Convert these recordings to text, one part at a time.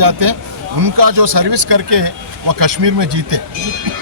जाते हैं, उनका जो सर्विस करके वो कश्मीर में जीते।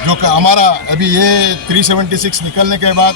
जो हमारा अभी ये 376 निकलने के बाद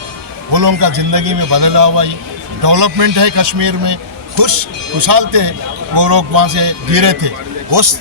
वो लोगों का ज़िंदगी में बदलाव आई, डेवलपमेंट है कश्मीर में, खुशहाल थे वो लोग, वहाँ से जी रहे थे। उस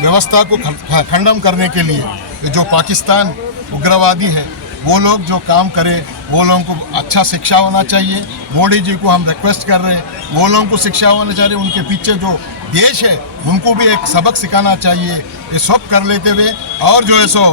व्यवस्था को खंडन करने के लिए जो पाकिस्तान उग्रवादी है वो लोग जो काम करे, वो लोगों को अच्छा शिक्षा होना चाहिए। मोदी जी को हम रिक्वेस्ट कर रहे हैं, वो लोगों को शिक्षा होना चाहिए, उनके पीछे जो देश है उनको भी एक सबक सिखाना चाहिए। ये सब कर लेते हुए और जो है सो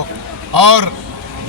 और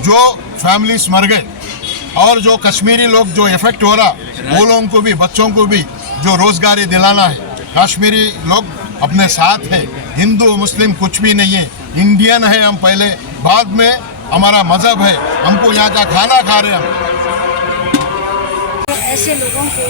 जो फैमिलीज मर गए और जो कश्मीरी लोग जो इफेक्ट हो रहा, वो लोगों को भी, बच्चों को भी जो रोजगारी दिलाना है। कश्मीरी लोग अपने साथ है, हिंदू मुस्लिम कुछ भी नहीं है, इंडियन है हम पहले, बाद में हमारा मजहब है, हमको यहाँ का खाना खा रहे हैं। ऐसे लोगों को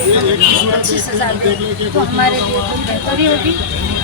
अच्छी सजा दे तो हमारे लिए तो बेहतरी होगी।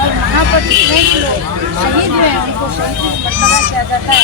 और वहाँ पर जितने लोग शहीद हुए हैं उनको शहीद मर्तबा किया जाता है।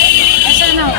ऐसा ना हो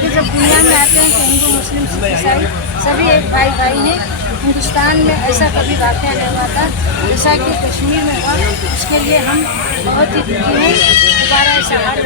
कि जब दुनिया में आते हैं कि हिंदू मुस्लिम सिख ईसाई सभी एक भाई भाई हैं। हिंदुस्तान में ऐसा कभी वाक़या नहीं हुआ था जैसा कि कश्मीर में हुआ। उसके लिए हम बहुत ही दुखी हैं। दोबारा ऐसा हाल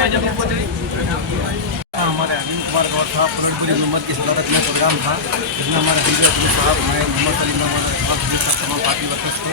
हमारे अरविंद कुमार गौर साहब पुनर्पुरी मोहम्मद की सदारत में प्रोग्राम था, जिसमें हमारे हजरत साहब, मैं मोहम्मद अली तमाम पार्टी वर्कर्स थे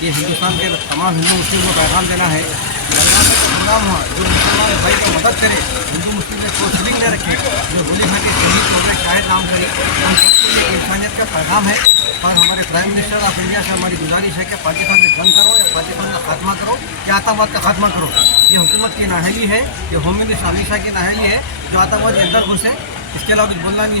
कि हिंदुस्तान के तमाम हिंदू मुस्लिम को पैगाम देना है कि अल्लाह का प्रोग्राम हुआ जो मुसलमान भाई को मदद करे, हिंदू मुस्लिम में कोई फीलिंग न रखे, जो गोली खा के शहीद हो गए शायद नाम करे, हम सबके लिए इंसानियत का पैगाम है। और हमारे प्राइम मिनिस्टर ऑफ इंडिया से हमारी गुजारिश है कि पाकिस्तान में जंग करो या पाकिस्तान का खात्मा करो या आतंकवाद का खात्मा करो। ये हुकूमत की नाअहली है, ये होम मिनिस्टर अमित शाह की नाअहली है जो आतंकवाद के अंदर घुसे। इसके अलावा कुछ बोलना नहीं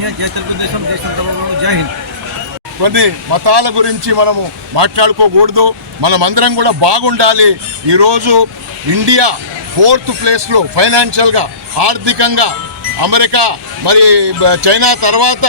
है। जय తెలుగుదేశం, जय చంద్రబాబు, जय हिंद। కొన్ని మతాల గురించి మనము మాట్లాడుకోకూడదు, మనమందరం కూడా బాగుండాలి। ఈరోజు ఇండియా 4th ప్లేస్లో ఫైనాన్షియల్గా, ఆర్థికంగా అమెరికా మరి చైనా తర్వాత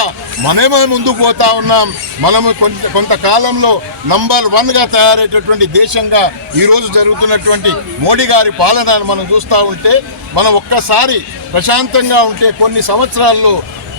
మనమే ముందుకు పోతా ఉన్నాం। మనము కొంతకాలంలో నంబర్ 1గా తయారయ్యేటటువంటి దేశంగా ఈరోజు జరుగుతున్నటువంటి మోడీ గారి పాలనను మనం చూస్తూ ఉంటే, మనం ఒక్కసారి ప్రశాంతంగా ఉంటే కొన్ని సంవత్సరాల్లో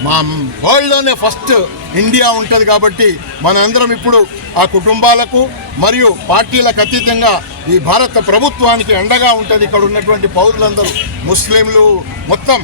మా వరల్డ్లోనే ఫస్ట్ ఇండియా ఉంటుంది। కాబట్టి మనందరం ఇప్పుడు ఆ కుటుంబాలకు మరియు పార్టీలకు అతీతంగా ఈ భారత ప్రభుత్వానికి అండగా ఉంటుంది। ఇక్కడ ఉన్నటువంటి పౌరులందరూ, ముస్లింలు, మొత్తం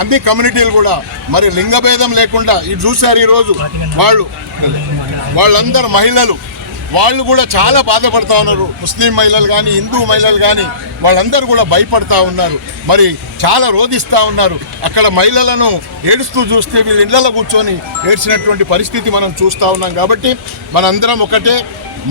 అన్ని కమ్యూనిటీలు కూడా మరి లింగభేదం లేకుండా ఇది చూశారు ఈరోజు। వాళ్ళందరూ మహిళలు వాళ్ళు కూడా చాలా బాధపడతా ఉన్నారు। ముస్లిం మహిళలు కానీ, హిందూ మహిళలు కానీ వాళ్ళందరూ కూడా భయపడతా ఉన్నారు, మరి చాలా రోధిస్తూ ఉన్నారు। అక్కడ మహిళలను ఏడుస్తూ చూస్తే వీళ్ళు ఇళ్లలో కూర్చొని ఏడ్చినటువంటి పరిస్థితి మనం చూస్తూ ఉన్నాం। కాబట్టి మనందరం ఒకటే,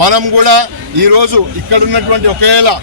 మనం కూడా ఈరోజు ఇక్కడ ఉన్నటువంటి ఒకేలా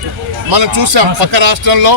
మనం చూసాం పక్క రాష్ట్రంలో,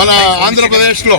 మన ఆంధ్రప్రదేశ్లో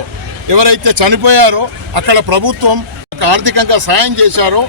ఎవరైతే చనిపోయారో అక్కడ ప్రభుత్వం ఆర్థికంగా సాయం చేశారో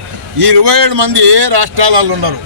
ఈ 27 మంది ఏ రాష్ట్రాలలో ఉన్నారు,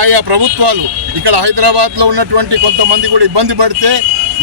ఆయా ప్రభుత్వాలు ఇక్కడ హైదరాబాద్లో ఉన్నటువంటి కొంతమంది కూడా ఇబ్బంది పడితే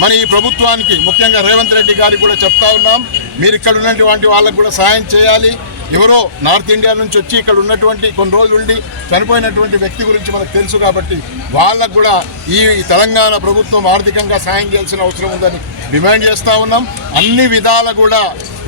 మన ఈ ప్రభుత్వానికి, ముఖ్యంగా రేవంత్ రెడ్డి గారికి కూడా చెప్తా ఉన్నాం, మీరు ఇక్కడ ఉన్నటువంటి వాళ్ళకు కూడా సాయం చేయాలి। ఎవరో నార్త్ ఇండియా నుంచి వచ్చి ఇక్కడ ఉన్నటువంటి కొన్ని రోజులు ఉండి చనిపోయినటువంటి వ్యక్తి గురించి మనకు తెలుసు కాబట్టి వాళ్ళకు కూడా ఈ తెలంగాణ ప్రభుత్వం ఆర్థికంగా సాయం చేయాల్సిన అవసరం ఉందని డిమాండ్ చేస్తూ ఉన్నాం। అన్ని విధాలు కూడా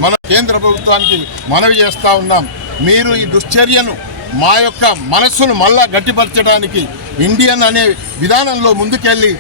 మన కేంద్ర ప్రభుత్వానికి మనవి చేస్తూ ఉన్నాం, మీరు ఈ దుశ్చర్యను మా యొక్క మనస్సును మళ్ళా గట్టిపరచడానికి ఇండియన్ అనే విధానంలో ముందుకెళ్ళి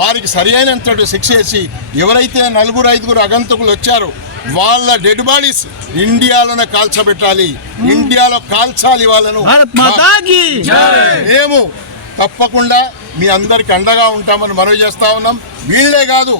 వారికి సరి అయినంతటి శిక్ష వేసి ఎవరైతే 4-5 అగంతకులు వచ్చారో వాళ్ళ డెడ్ బాడీస్ ఇండియాలోనే కాల్చబెట్టాలి, ఇండియాలో కాల్చాలి వాళ్ళను। మేము తప్పకుండా మీ అందరికి అండగా ఉంటామని మనవి చేస్తా ఉన్నాం। వీళ్ళే కాదు,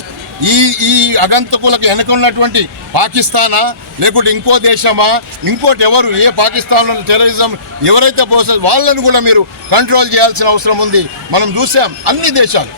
ఈ అగంతకులకు వెనుకున్నటువంటి పాకిస్తానా లేకుంటే ఇంకో దేశమా, ఇంకోటి ఎవరు, ఏ పాకిస్తాన్లో టెర్రరిజం ఎవరైతే పోసే వాళ్ళను కూడా మీరు కంట్రోల్ చేయాల్సిన అవసరం ఉంది। మనం చూసాం అన్ని దేశాలు,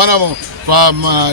మనము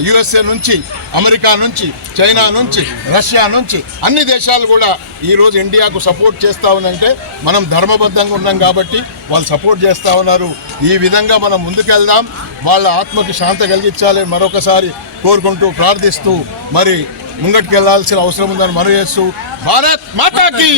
యుఎస్ఏ నుంచి, అమెరికా నుంచి, చైనా నుంచి, రష్యా నుంచి అన్ని దేశాలు కూడా ఈరోజు ఇండియాకు సపోర్ట్ చేస్తూ ఉన్నాయంటే మనం ధర్మబద్ధంగా ఉన్నాం కాబట్టి వాళ్ళు సపోర్ట్ చేస్తూ ఉన్నారు। ఈ విధంగా మనం ముందుకెళ్దాం, వాళ్ళ ఆత్మకి శాంతి కలిగించాలని మరొకసారి కోరుకుంటూ ప్రార్థిస్తూ మరి ముంగటికి వెళ్లాల్సిన అవసరం ఉందని మనవి చేస్తూ, భారత్ మాతాకి,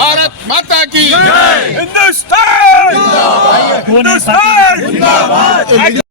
భారత్ మాతాకి, హిందుస్తాన్ జిందాబాద్।